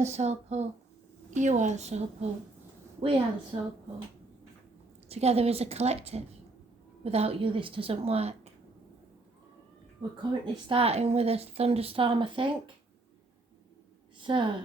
the soul pool. You are the soul pool. We are the soul pool. Together as a collective. Without you, this doesn't work. We're currently starting with a thunderstorm, I think. So,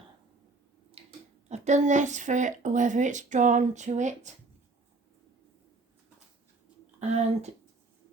I've done this for whoever it's drawn to it. And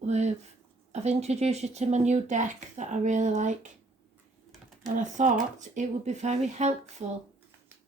I've introduced you to my new deck that I really like. And I thought it would be very helpful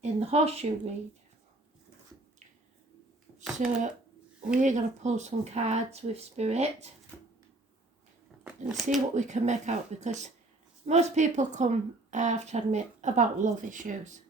in the horseshoe read. So we're going to pull some cards with Spirit and see what we can make out, because most people come, I have to admit, about love issues.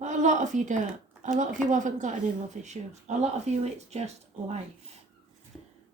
But a lot of you don't. A lot of you haven't got any love issues. A lot of you, it's just life.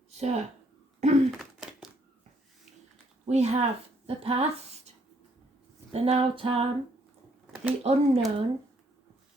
So, we have the past, the now time, the unknown,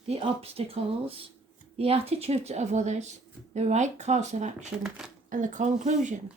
the obstacles, the attitudes of others, the right course of action, and the conclusion.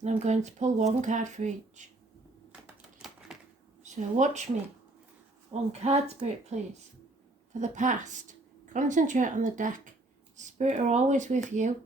And I'm going to pull one card for each. So watch me. One card, Spirit, please. For the past, concentrate on the deck. Spirit are always with you,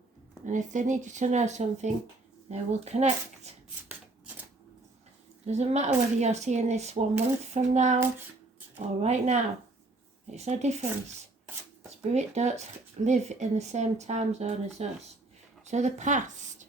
and if they need you to know something, they will connect. Doesn't matter whether you're seeing this 1 month from now or right now. It's no difference. Spirit don't live in the same time zone as us. So the past.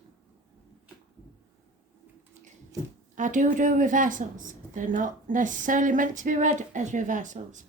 I do reversals. They're not necessarily meant to be read as reversals.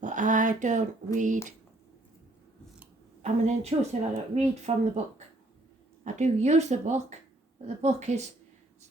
But I don't read. I'm an intuitive. I don't read from the book. I do use the book. But the book is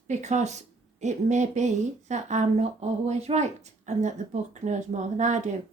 because it may be that I'm not always right. And that the book knows more than I do.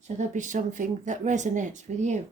So there'll be something that resonates with you.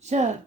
So,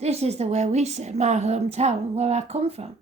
this is the way we say my hometown, where I come from.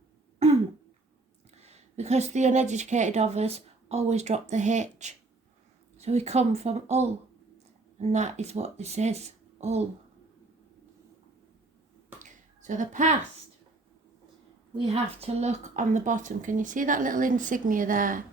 Because the uneducated of us always drop the H. So we come from Hull. And that is what this is, Hull. So the past, we have to look on the bottom. Can you see that little insignia there?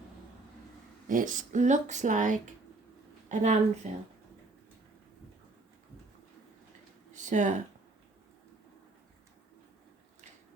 It looks like an anvil. So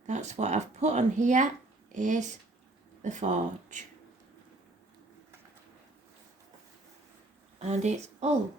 that's what I've put on here, is the forge. And it's Hull.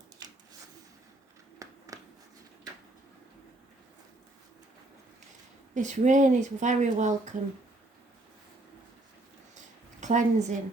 This rain is very welcome. Cleansing.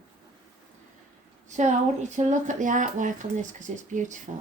So I want you to look at the artwork on this because it's beautiful.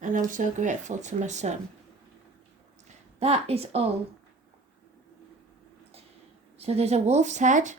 And I'm so grateful to my son. That is Hull. So there's a wolf's head,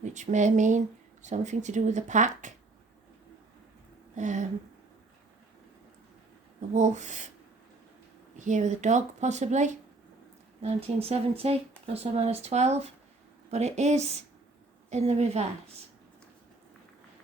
which may mean something to do with the pack. The wolf here with a dog, possibly. 1970, plus or minus 12. But it is in the reverse.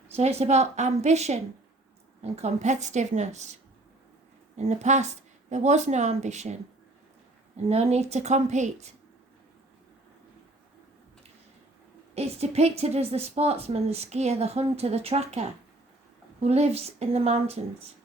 So it's about ambition and competitiveness. In the past, there was no ambition and no need to compete. It's depicted as the sportsman, the skier, the hunter, the tracker, who lives in the mountains.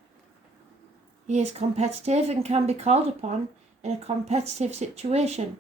He is competitive and can be called upon in a competitive situation,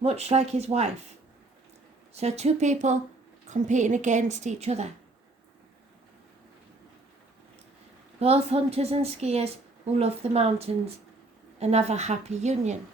much like his wife. So two people competing against each other. Both hunters and skiers who love the mountains and have a happy union.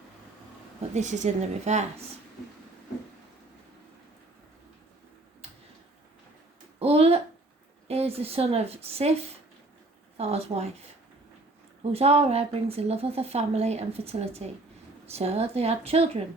But this is in the reverse. Ul is the son of Sif, Thor's wife, whose aura brings the love of the family and fertility. So they had children.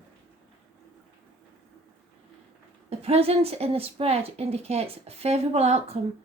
The presence in the spread indicates a favourable outcome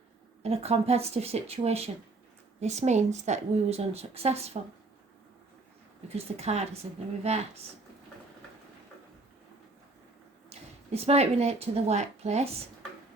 in a competitive situation. This means that we was unsuccessful because the card is in the reverse. This might relate to the workplace,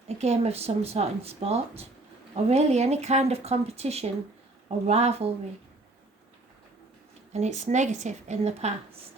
a game of some sort in sport, or really any kind of competition or rivalry. And it's negative in the past,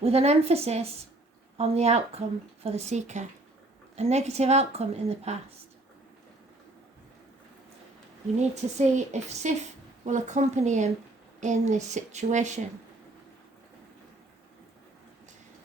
with an emphasis on the outcome for the seeker, a negative outcome in the past. We need to see if Sif will accompany him in this situation.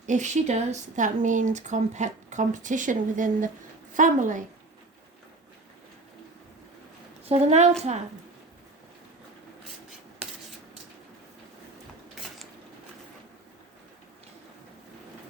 If she does, that means competition within the family. So the now time.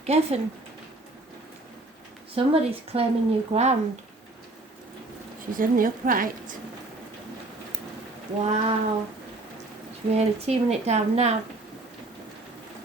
Geffen. Somebody's claiming new ground. She's in the upright. Wow. She's really teaming it down now.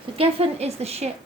So Geffen is the ship.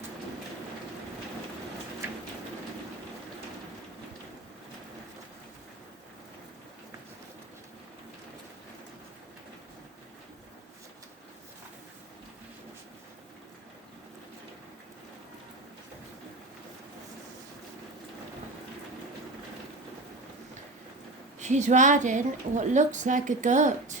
She's riding what looks like a goat,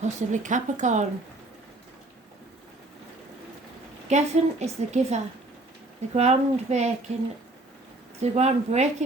possibly Capricorn. Geffen is the giver, the groundbreaking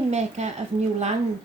maker of new land.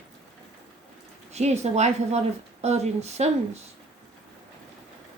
She is the wife of one of Odin's sons.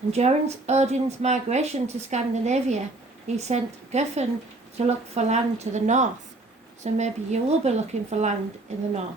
And during Odin's migration to Scandinavia, he sent Geffen to look for land to the north. So maybe you will be looking for land in the north.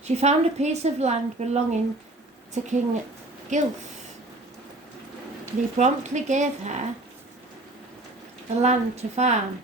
She found a piece of land belonging to King Gilf. And he promptly gave her the land to farm.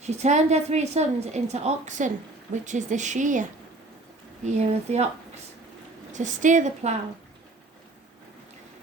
She turned her 3 sons into oxen, which is the shear, the ear of the ox, to steer the plough.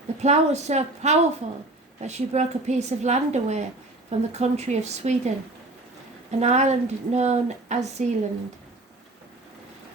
The plough was so powerful that she broke a piece of land away from the country of Sweden, an island known as Zealand.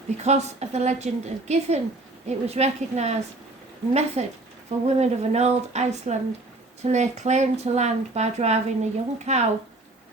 Because of the legend of Giffen, it was recognised method for women of an old Iceland to lay claim to land by driving a young cow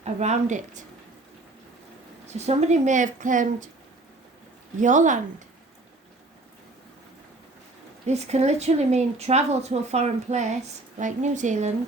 around it. So somebody may have claimed your land. This can literally mean travel to a foreign place, like New Zealand,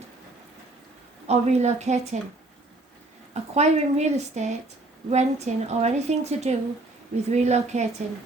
or relocating, acquiring real estate, renting, or anything to do with relocating.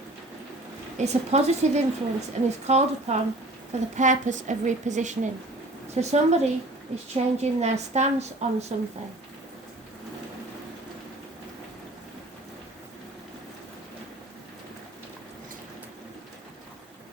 It's a positive influence and is called upon for the purpose of repositioning. So somebody is changing their stance on something.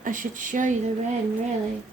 I should show you the rain, really.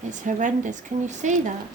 It's horrendous. Can you see that?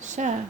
So,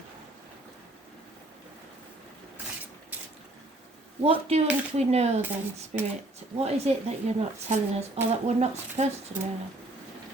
what don't we know then, Spirit? What is it that you're not telling us, or that we're not supposed to know?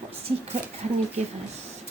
What secret can you give us?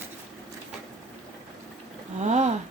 Ah.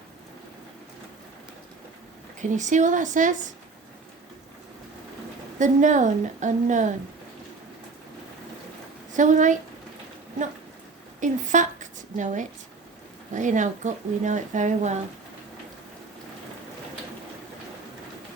Can you see what that says? The known unknown. So we might not in fact know it, but in our gut we know it very well.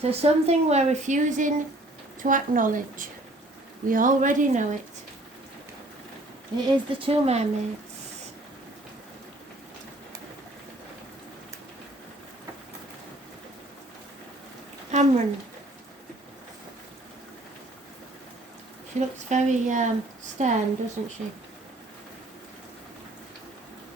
So something we're refusing to acknowledge. We already know it. It is the 2 mermaids. Amryn. She looks very stern, doesn't she?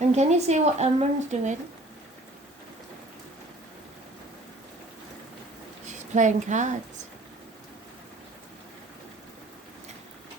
And can you see what Amryn's doing? She's playing cards.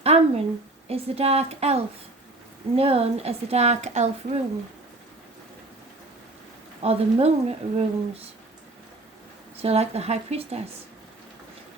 Amryn is the dark elf, known as the Dark Elf Room, or the Moon Rooms, so like the High Priestess.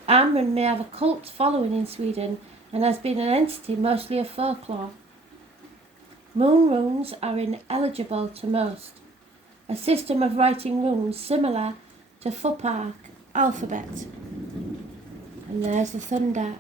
Amryn may have a cult following in Sweden and has been an entity mostly of folklore. Moon runes are ineligible to most, a system of writing runes similar to Fupark alphabet. And there's the thunder.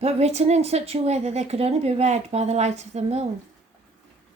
But written in such a way that they could only be read by the light of the moon.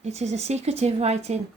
It is a secretive writing,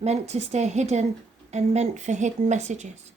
meant to stay hidden and meant for hidden messages.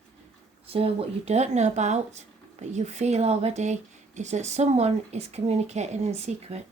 So what you don't know about, but you feel already, is that someone is communicating in secret.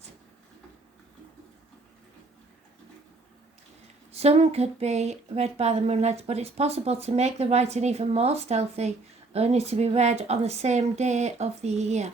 Some could be read by the moonlight, but it's possible to make the writing even more stealthy, only to be read on the same day of the year.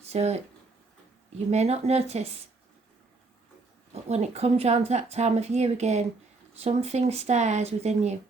So you may not notice, but when it comes round to that time of year again, something stirs within you.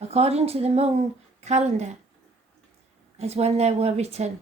According to the moon calendar, as when they were written.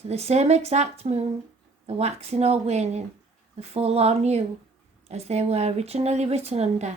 So the same exact moon, the waxing or waning, the full or new, as they were originally written under.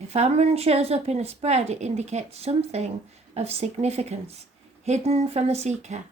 If Amran shows up in a spread, it indicates something of significance, hidden from the seeker.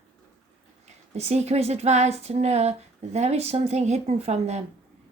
The seeker is advised to know that there is something hidden from them,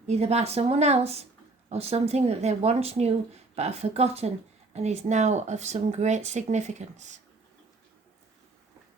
either by someone else or something that they once knew but have forgotten and is now of some great significance.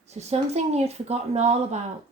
So something you'd forgotten all about,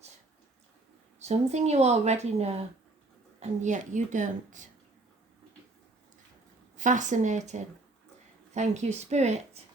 something you already know, and yet you don't. Fascinating. Thank you, Spirit.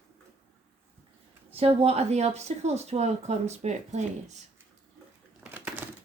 So what are the obstacles to overcome, Spirit, please?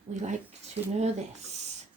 We like to know this.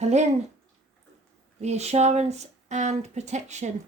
Helne, reassurance and protection.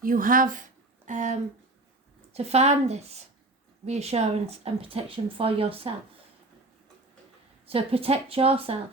You have to find this reassurance and protection for yourself. So protect yourself.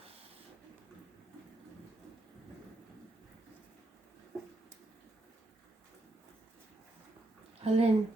Helne.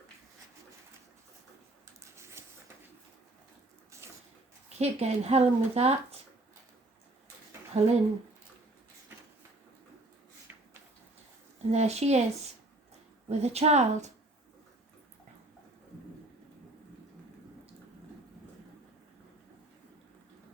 Keep getting Helen with that. Helne. And there she is, with a child.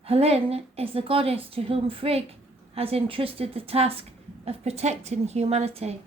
Helne is the goddess to whom Frigg has entrusted the task of protecting humanity.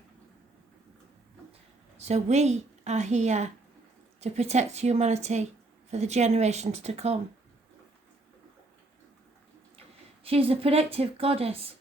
So we are here to protect humanity for the generations to come. She is a protective goddess,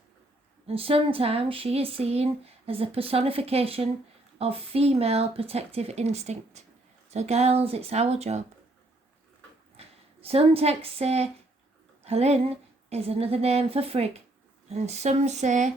and sometimes she is seen as a personification of female protective instinct. So girls, it's our job. Some texts say Helne is another name for Frigg, and some say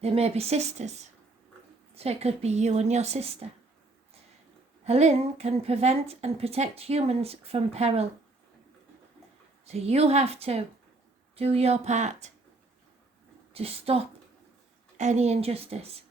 they may be sisters. So it could be you and your sister. Helne can prevent and protect humans from peril. So you have to do your part to stop any injustice.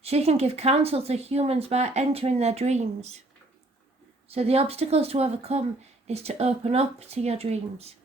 She can give counsel to humans by entering their dreams. So the obstacles to overcome is to open up to your dreams.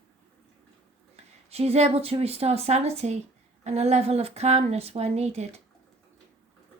She is able to restore sanity and a level of calmness where needed,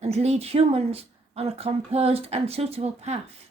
and lead humans on a composed and suitable path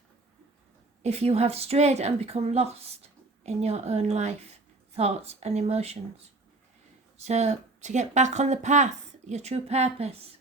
if you have strayed and become lost in your own life, thoughts and emotions. So to get back on the path, your true purpose.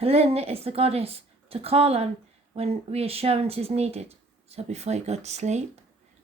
Helne is the goddess to call on when reassurance is needed. So before you go to sleep,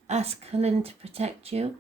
ask Helne to protect you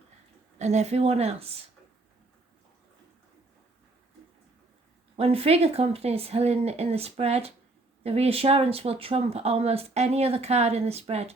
and everyone else. When Frigg accompanies Helne in the spread, the reassurance will trump almost any other card in the spread.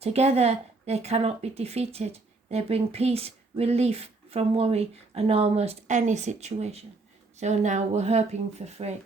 Together, they cannot be defeated. They bring peace, relief from worry and almost any situation. So now we're hoping for Frigg.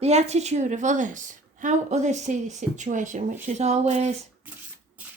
The attitude of others, how others see the situation, which is always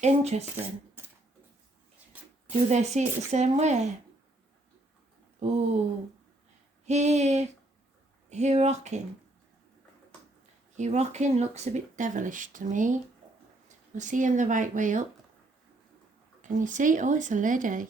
interesting. Do they see it the same way? Ooh, he rocking. He rocking looks a bit devilish to me. We'll see him the right way up. Can you see? Oh, it's a lady.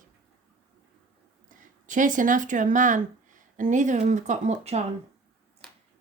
Chasing after a man, and neither of them have got much on.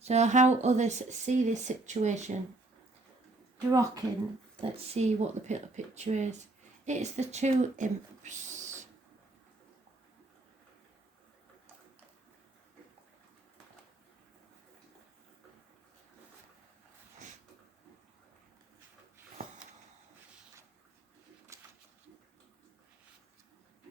So how others see this situation. Hirockin. Let's see what the picture is. It's the two imps.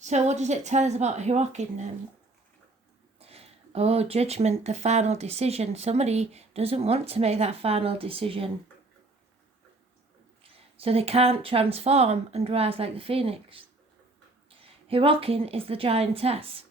So what does it tell us about Hirockin then? Oh, judgment, the final decision. Somebody doesn't want to make that final decision. So they can't transform and rise like the phoenix. Hirockin is the giantess.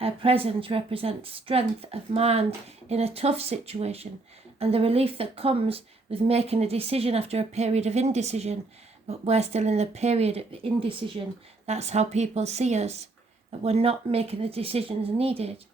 Her presence represents strength of mind in a tough situation and the relief that comes with making a decision after a period of indecision. But we're still in the period of indecision. That's how people see us, that we're not making the decisions needed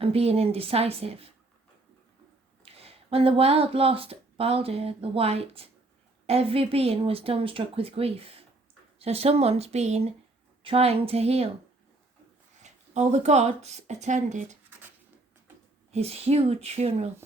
and being indecisive. When the world lost Baldur the White, every being was dumbstruck with grief. So someone's been trying to heal. All the gods attended his huge funeral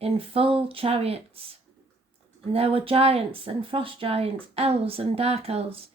in full chariots. And there were giants and frost giants, elves and dark elves,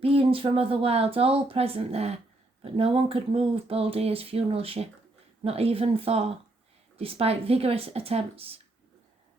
beings from other worlds all present there, but no one could move Baldur's funeral ship, not even Thor, despite vigorous attempts.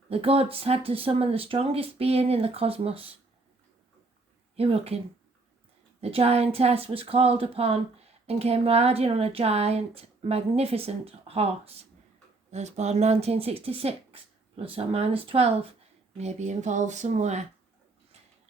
The gods had to summon the strongest being in the cosmos, Hirockin. The giantess was called upon and came riding on a giant, magnificent horse. She was born 1966, plus or minus 12, maybe involved somewhere.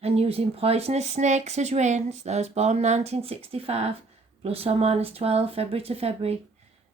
And using poisonous snakes as reins, those born 1965, plus or minus 12, February to February.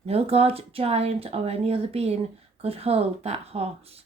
No god, giant, or any other being could hold that horse.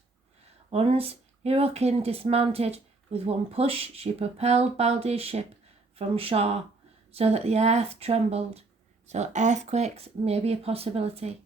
Once Hirockin dismounted, with one push she propelled Baldur's ship from shore, so that the earth trembled. So earthquakes may be a possibility.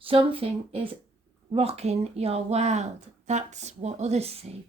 Something is rocking your world. That's what others see.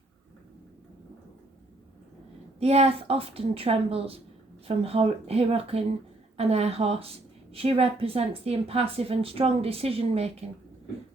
The earth often trembles from Hirockin and her horse. She represents the impassive and strong decision making.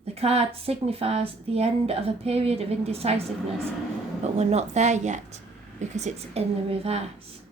The card signifies the end of a period of indecisiveness, but we're not there yet because it's in the reverse.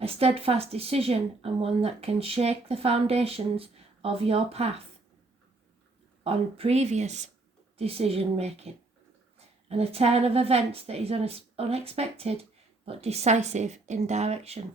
A steadfast decision, and one that can shake the foundations of your path on previous decision making, and a turn of events that is unexpected but decisive in direction.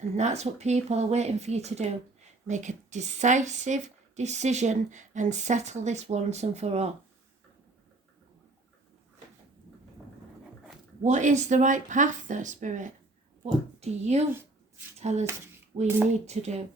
And that's what people are waiting for you to do. Make a decisive decision and settle this once and for all. What is the right path though, Spirit? What do you tell us we need to do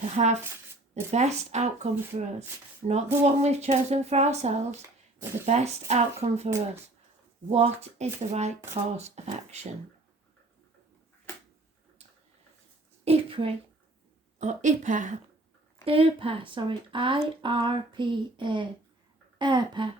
to have the best outcome for us? Not the one we've chosen for ourselves, but the best outcome for us. What is the right course of action? IRPA, IRPA, IRPA.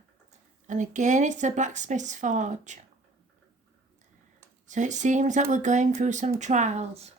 And again, it's the blacksmith's forge. So it seems that we're going through some trials.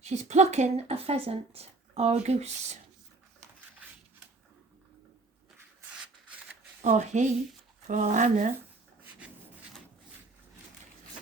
She's plucking a pheasant or a goose. Or he, for all I know.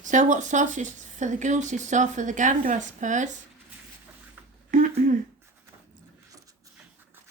So what sauce is for the goose is sauce for the gander, I suppose.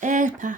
IRPA.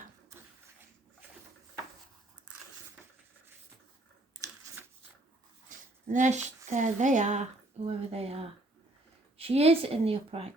There they are, whoever they are. She is in the upright.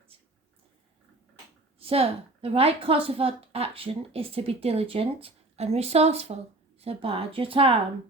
So, the right course of action is to be diligent and resourceful, so bide your time.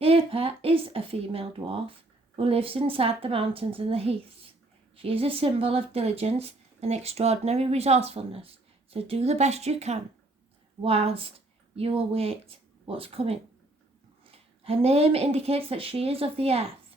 IRPA is a female dwarf who lives inside the mountains and the heaths. She is a symbol of diligence and extraordinary resourcefulness, so do the best you can, whilst you await what's coming. Her name indicates that she is of the earth.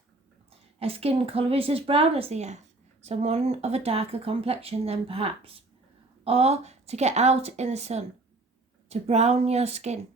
Her skin colour is as brown as the earth, someone of a darker complexion then perhaps. Or to get out in the sun, to brown your skin,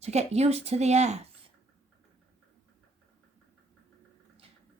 to get used to the earth.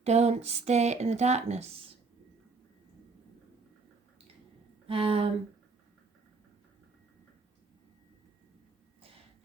Don't stay in the darkness.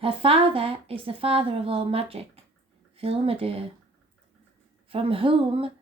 Her father is the father of all magic, Vilmadur, from whom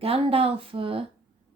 Gandalfur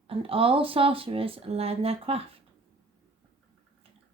and all sorcerers learn their craft.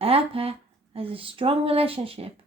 Erpa has a strong relationship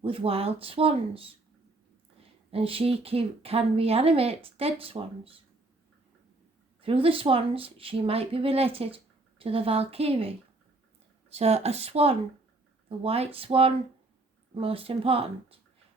with wild swans, and she can reanimate dead swans. Through the swans, she might be related to the Valkyrie. So a swan, the white swan, most important.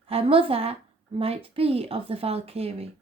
Her mother might be of the Valkyrie.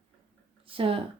So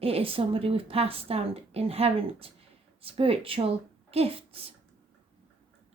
it is somebody with passed down inherent spiritual gifts.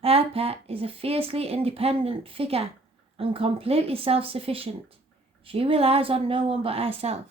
Erpa is a fiercely independent figure and completely self-sufficient. She relies on no one but herself.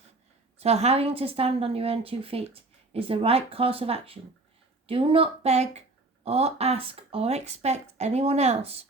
So having to stand on your own 2 feet is the right course of action. Do not beg or ask or expect anyone else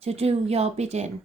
to do your bidding.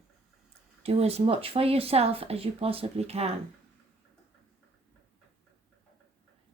Do as much for yourself as you possibly can.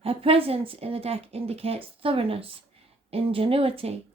Her presence in the deck indicates thoroughness, ingenuity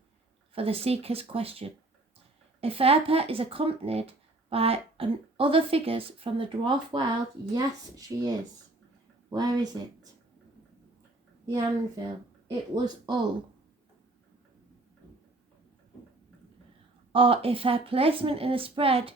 for the seeker's question. If Erpa is accompanied by other figures from the dwarf world, yes, she is. Where is it? The anvil. It was Ull. Or if her placement in the spread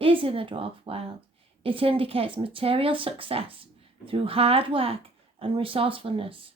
is in the dwarf world, it indicates material success through hard work and resourcefulness.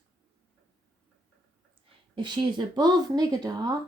If she is above Migador,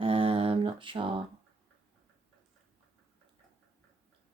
I'm not sure.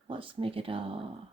What's Migador?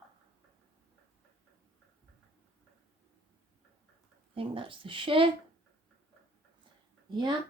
I think that's the ship. Yeah.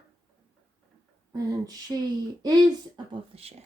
And she is above the ship.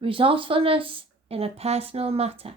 Resourcefulness in a personal matter.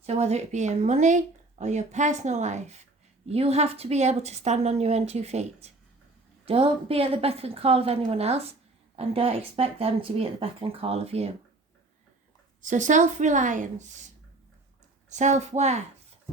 So whether it be in money or your personal life, you have to be able to stand on your own 2 feet. Don't be at the beck and call of anyone else, and don't expect them to be at the beck and call of you. So self-reliance, self-worth,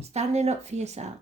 standing up for yourself.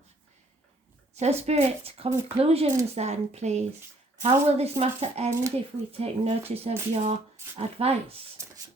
So Spirit, conclusions then, please. How will this matter end if we take notice of your advice?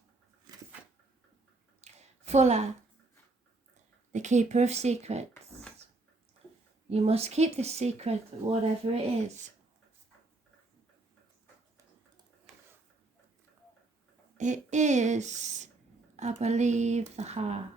Fuller, the keeper of secrets. You must keep this secret, whatever it is. It is, I believe, the hearth.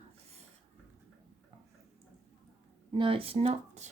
No, it's not.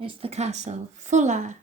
It's the castle. Fuller.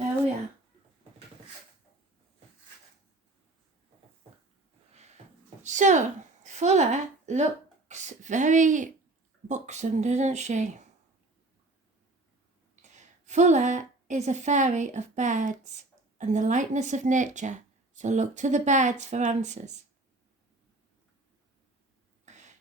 Oh yeah. So, Fuller looks very buxom, doesn't she? Fuller is a fairy of birds and the lightness of nature, so look to the birds for answers.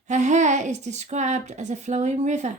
Her hair is described as a flowing river,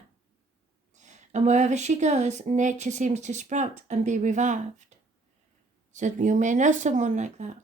and wherever she goes, nature seems to sprout and be revived. So you may know someone like that.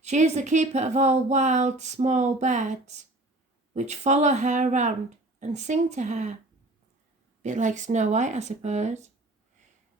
She is the keeper of all wild, small birds, which follow her around and sing to her. A bit like Snow White, I suppose.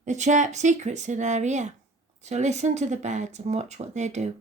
They chirp secrets in her ear, so listen to the birds and watch what they do.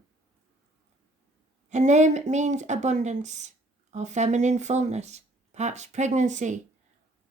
Her name means abundance, or feminine fullness, perhaps pregnancy,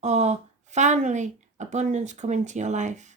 or finally abundance coming to your life.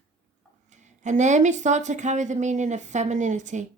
Her name is thought to carry the meaning of femininity.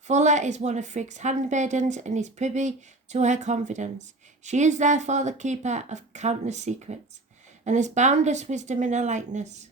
Fuller is one of Frigg's handmaidens and is privy to her confidence. She is therefore the keeper of countless secrets, and has boundless wisdom in her likeness.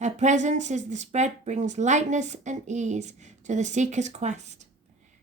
Her presence as the spread brings lightness and ease to the seeker's quest.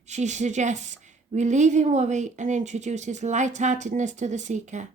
She suggests relieving worry and introduces light-heartedness to the seeker.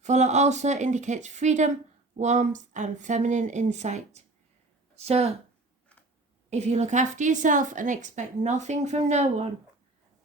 Fuller also indicates freedom, warmth, and feminine insight. So, if you look after yourself and expect nothing from no one,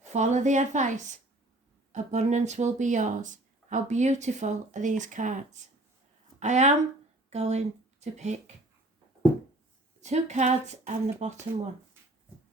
follow the advice Abundance will be yours. How beautiful are these cards? I am going to pick 2 cards and the bottom one.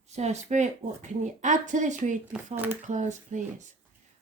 So Spirit, what can you add to this read before we close, please?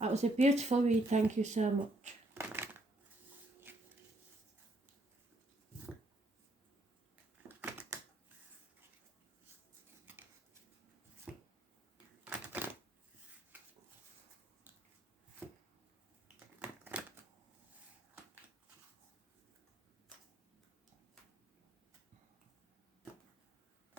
That was a beautiful read. Thank you so much.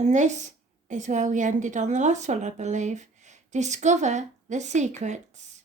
And this is where we ended on the last one, I believe. Discover the secrets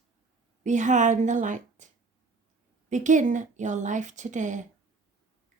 behind the light. Begin your life today.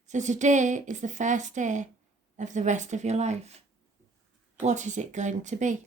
So today is the first day of the rest of your life. What is it going to be?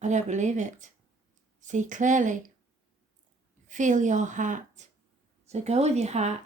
I don't believe it. See clearly. Feel your heart. So go with your heart,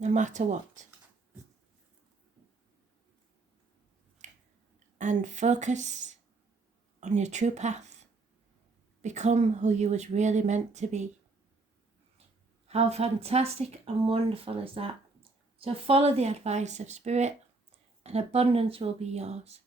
no matter what. And focus on your true path. Become who you was really meant to be. How fantastic and wonderful is that? So follow the advice of Spirit and abundance will be yours.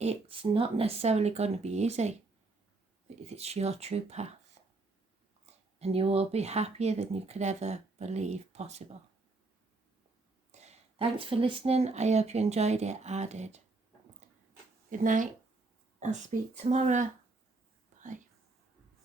It's not necessarily going to be easy, but it's your true path. And you will be happier than you could ever believe possible. Thanks for listening. I hope you enjoyed it. I did. Good night. I'll speak tomorrow.